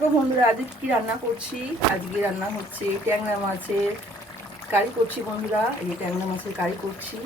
দেখো বন্ধুরা, আজকে কি রান্না করছি। আজকে রান্না হচ্ছে ট্যাংরা মাছের কারি করছি বন্ধুরা। এই ট্যাংরা মাছের কারি করছি।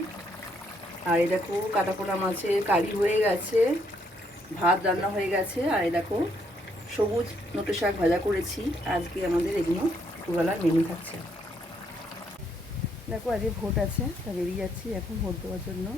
আর এই দেখো কাটাপোনা মাছের কারি হয়ে গেছে, ভাত রান্না হয়ে গেছে। আর এই দেখো সবুজ নোটে শাক ভাজা করেছি। আজকে আমাদের এগুলো দুবেলার মেনু থাকছে। দেখো আজকে ভোট আছে, তা বেরিয়ে যাচ্ছি এখন ভোট দেওয়ার জন্য।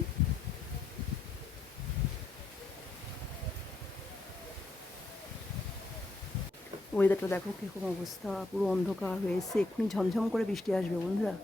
ওয়েদারটা দেখো কীরকম অবস্থা, পুরো অন্ধকার হয়েছে। এক্ষুনি ঝমঝম করে বৃষ্টি আসবে বন্ধুরা,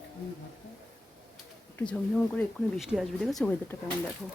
একটু ঝমঝম করে এক্ষুনি বৃষ্টি আসবে। দেখেছো ওয়েদারটা কেমন? দেখো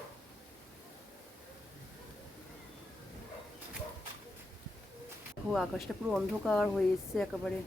ও আকাশটা পুরো অন্ধকার হয়ে এসছে একেবারে,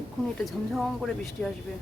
এক্ষুনি এটা ঝমঝম করে বৃষ্টি আসবে।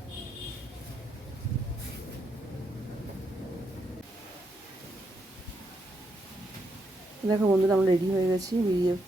দেখো বন্ধুরা, আমরা রেডি হয়ে গেছি,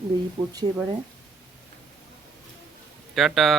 বেরিয়ে পড়ছি এবারে। টাটা।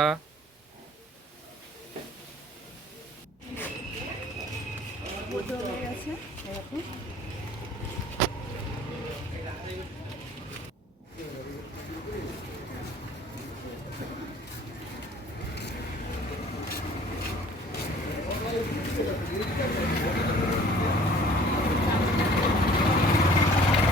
হয়ে গেছে এরকম।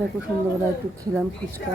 দেখো সন্ধ্যাবেলা একটু খেলাম ফুচকা।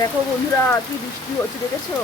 দেখো বন্ধুরা কি বৃষ্টি হচ্ছে, দেখেছো?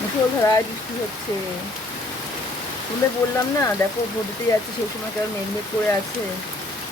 মুষলধারায় বৃষ্টি হচ্ছে। তুলে বললাম না, দেখো ভোট দিতে যাচ্ছে, সেই সময় কেমন মেঘমেঘ করে আছে,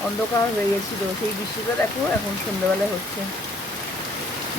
অন্ধকার হয়ে গেছিল। সেই বৃষ্টিটা দেখো এখন সন্ধ্যাবেলায় হচ্ছে,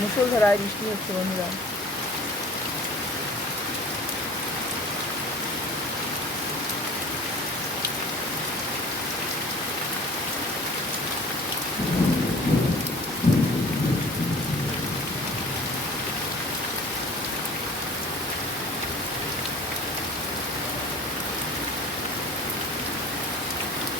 মুষলধারায় বৃষ্টি হচ্ছে বন্ধুরা।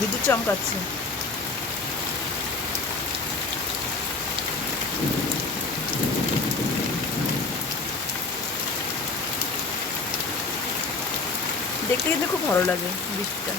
বিদ্যুৎ চমকাচ্ছে। দেখতে কিন্তু খুব ভালো লাগে বৃষ্টিটা।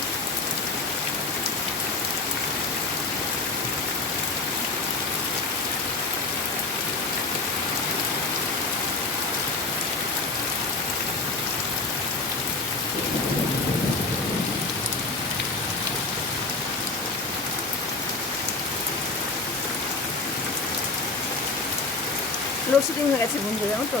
লোডশেডিং হয়ে গেছে বন্ধু, জানো তো?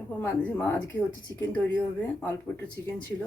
এখন আজকে হচ্ছে চিকেন তৈরি হবে। অল্প একটু চিকেন ছিল,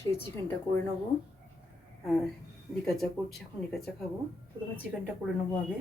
সেই চিকেনটা করে নেবো। আর লিকাচা করছি, এখন লিকাচা খাবো। প্রথমে চিকেনটা করে নেবো আগে,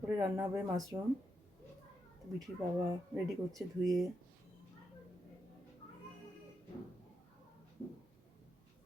করে রান্না হবে মাশরুম। বিঠির বাবা রেডি করছে, ধুয়ে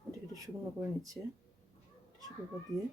এটাকে একটু শুকনো করে নিচ্ছে টিস্যু পেপার দিয়ে,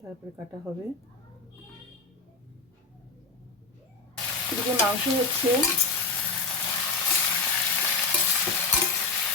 তারপরে কাটা হবে। এদিকে মাংস হচ্ছে,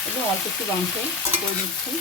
একদম অল্প একটু মাংস করে নিচ্ছি।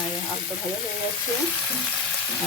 আর আলুটা ভাজা হয়ে গেছে,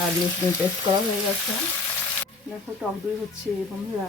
আর রসুনের পেস্ট করা হয়ে গেছে। দেখো টক দই হচ্ছে বন্ধুরা,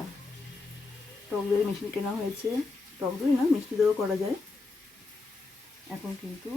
টক দই মেশিন কেনা হয়েছে। টক দই না, মিষ্টি দইও করা যায়। এখন কিন্তু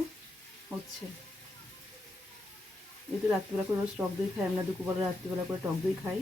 হচ্ছে, এই তো রাত্রিবেলা করে রোজ টক দই খাই আমরা, দুপুরবেলা রাত্রিবেলা করে টক দই খাই।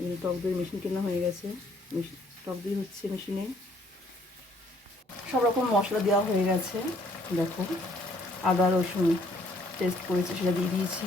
এই টক দই মেশিন কেনা হয়ে গেছে, টক দই হচ্ছে মেশিনে। সব রকম মশলা দেওয়া হয়ে গেছে। দেখো আদা রসুন পেস্ট করেছি, সেটা দিয়ে দিয়েছি,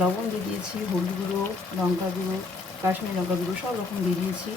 লবণ দিয়ে দিয়েছি, হলুদ গুঁড়ো, লঙ্কা গুঁড়ো, কাশ্মীরি লঙ্কা গুঁড়ো সব রকম দিয়ে দিয়েছি।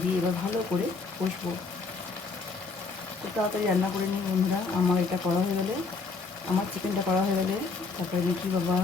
দিয়ে এবার ভালো করে কষবো। তো তাড়াতাড়ি রান্না করে নিই বন্ধুরা। আমার এটা করা হয়ে গেলে, আমার চিকেনটা করা হয়ে গেলে, তারপরে মিঠি বাবা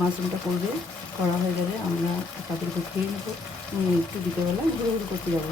মাশরুমটা করবে। করা হয়ে গেলে আমরা তাদেরকে খেয়ে নেবো, নিয়ে একটু বিকেলবেলা ঘুরে করতে যাবো।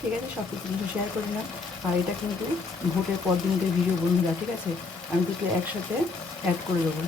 ঠিক আছে, সব কিছু কিন্তু শেয়ার করি না। আর এটা কিন্তু ভোটের পর দিনদের ভিডিও বন্ধুরা, ঠিক আছে? আমি দুটো একসাথে অ্যাড করে দেবো।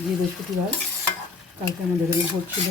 আজকে বৃহস্পতিবার, কালকে আমাদের এখানে ভোট ছিল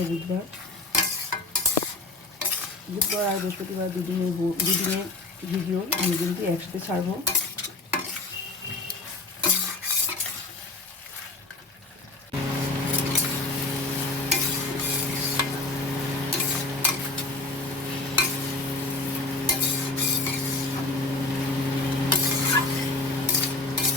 বুধবার আর বৃহস্পতিবার দুদিনের ভিডিও আমি কিন্তু একসাথে ছাড়বো।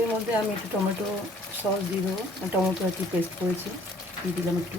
এর মধ্যে আমি একটু টমেটো সস দিয়ে দেবো, টমেটো একটু পেস্ট করেছি, দিয়ে দিলাম একটু।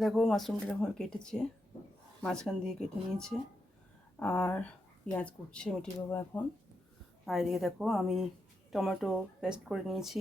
দেখো মাশরুমটা যখন কেটেছে, মাঝখান দিয়ে কেটে নিয়েছে, আর পেঁয়াজ কুটছে মিঠির বাবা এখন। আর এদিকে দেখো আমি টমেটো পেস্ট করে নিয়েছি,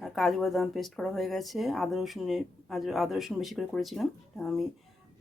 আর কাজু বাদাম পেস্ট করা হয়ে গেছে। আদা রসুন বেশি করে করেছিলাম, আমি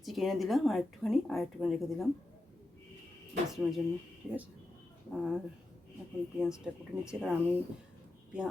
চিকেনে দিলাম আর একটুখানি রেখে দিলাম মাশরুমের জন্য, ঠিক আছে। আর এখন পেঁয়াজটা কুটে নিচ্ছে, কারণ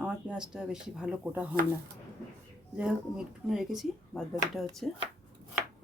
আমার পেঁয়াজটা বেশি ভালো কোটা হয় না, যাই হোক আমি একটুখানি রেখেছি, বাদ বাকিটা হচ্ছে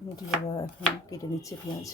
মিঠি বাবা এখন কেটে নিচ্ছে পেঁয়াজ।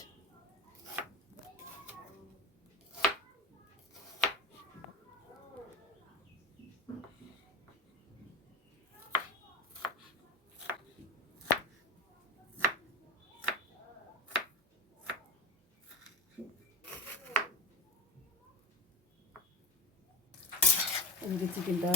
এদিকে চিকেনটা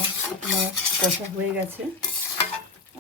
আমার কষা হয়ে গেছে,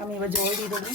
আমি এবার জল দিয়ে দেবো।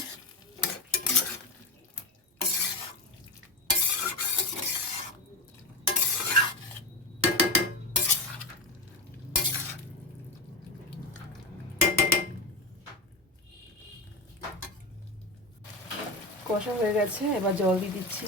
কষা হয়ে গেছে, এবার জল দিয়ে দিচ্ছি।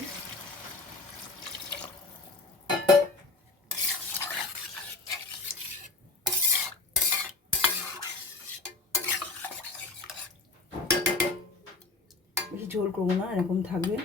বেশি ঝোল করবো না, এরকম থাকবে,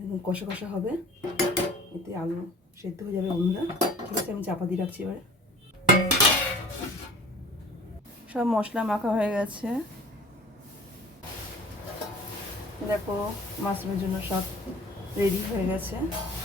একদম কষা কষা হবে, এতে আলু সেদ্ধ হয়ে যাবে বন্ধুরা। ঠিক আছে, আমি চাপা দিয়ে রাখছি এবারে। সব মশলা মাখা হয়ে গেছে, দেখো মাশরুমের জন্য সব রেডি হয়ে গেছে।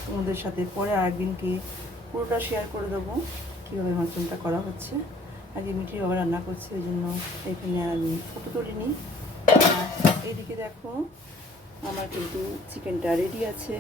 তোমাদের সাথে পরে আরেকদিনকে পুরোটা শেয়ার করে দেবো কীভাবে মাশরুমটা করা হচ্ছে। আজকে মিঠির বাবা রান্না করছে, ওই জন্য এখানে আমি ফটো তুলিনি। এইদিকে দেখো আমার কিন্তু চিকেনটা রেডি আছে,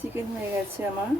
চিকেন হয়ে গেছে আমার।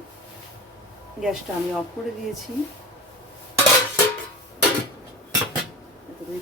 গ্যাসটা আমি অফ করে দিয়েছি,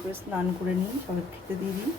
করে স্নান করে নিই, সবাই খেতে দিয়ে দিই।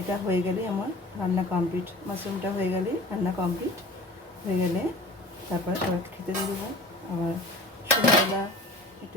এটা হয়ে গেলে আমার রান্না কমপ্লিট, মাশরুমটা হয়ে গেলে রান্না কমপ্লিট হয়ে গেলে তারপরে সবাইকে খেতে দিয়ে দেবো। আবার সন্ধ্যাবেলা একটু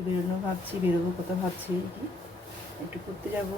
বেরোবো কোথাও ভাবছি, একটু ঘুরতে যাব।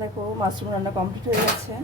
দেখো মাশরুম রান্না কমপ্লিট হয়ে গেছে,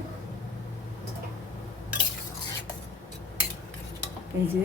এই যে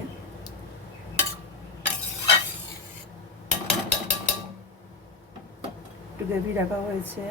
একটু গ্রেভি রাখা হয়েছে,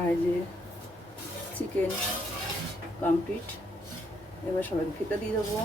আর যে চিকেন কমপ্লিট। এবার সবাইকে খেতে দিয়ে দেবো।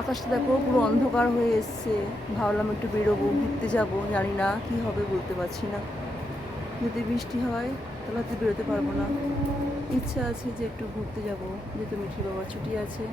আকাশটা দেখো পুরো অন্ধকার হয়ে এসছে, ভাবলাম একটু বেরোবো, ঘুরতে যাবো, জানি না কি হবে বলতে পারছি না। যদি বৃষ্টি হয় তাহলে হয়তো বেরোতে পারবো না। ইচ্ছা আছে যে একটু ঘুরতে যাব, যেহেতু মিঠির বাবার ছুটি আছে।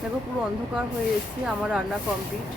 দেখো পুরো অন্ধকার হয়ে এসছে, আমার রান্না কমপ্লিট।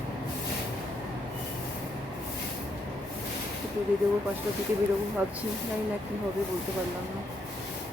একটু বেরোবো, 5টার দিকে বেরোবো ভাবছি, জানি না কী হবে বলতে পারলাম না।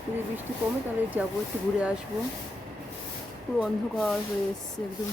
যদি বৃষ্টি কমে তাহলে যাবো, একটু ঘুরে আসবো। পুরো অন্ধকার হয়ে এসছে একদম।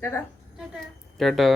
Tata tata.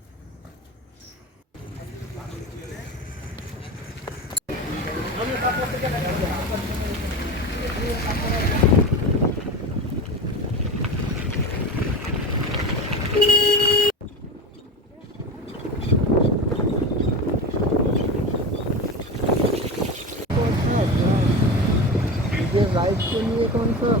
দায়িত্ব নিয়ে এখন সব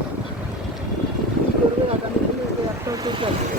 কী করবে আগামী দিনে একটাও তো চাচ্ছে।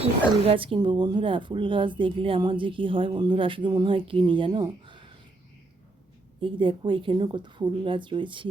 কি ফুল গাছ কিনবো বন্ধুরা, ফুল গাছ দেখলে আমার যে কি হয় বন্ধুরা, শুধু মনে হয় কিনি জানো। এই দেখো এখানেও কত ফুল গাছ রয়েছে।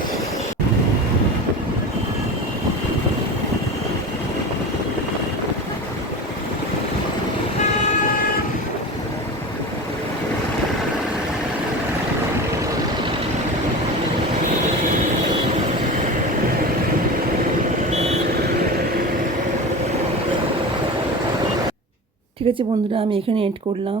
ঠিক আছে বন্ধুরা, আমি এখানে এন্ড করলাম।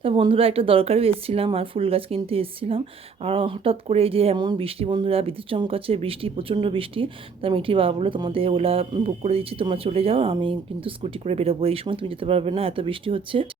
তা বন্ধুরা একটা দরকারিও এসেছিলাম আর ফুল গাছ কিনতে এসেছিলাম, আর হঠাৎ করে এই যে এমন বৃষ্টি বন্ধুরা, বিদ্যুৎ চমকাচ্ছে, বৃষ্টি প্রচণ্ড বৃষ্টি। তা মিঠি বাবা বললো তোমাদের ওলা বুক করে দিচ্ছি, তোমরা চলে যাও, আমি কিন্তু স্কুটি করে বেরোবো, এই সময় তুমি যেতে পারবে না, এত বৃষ্টি হচ্ছে।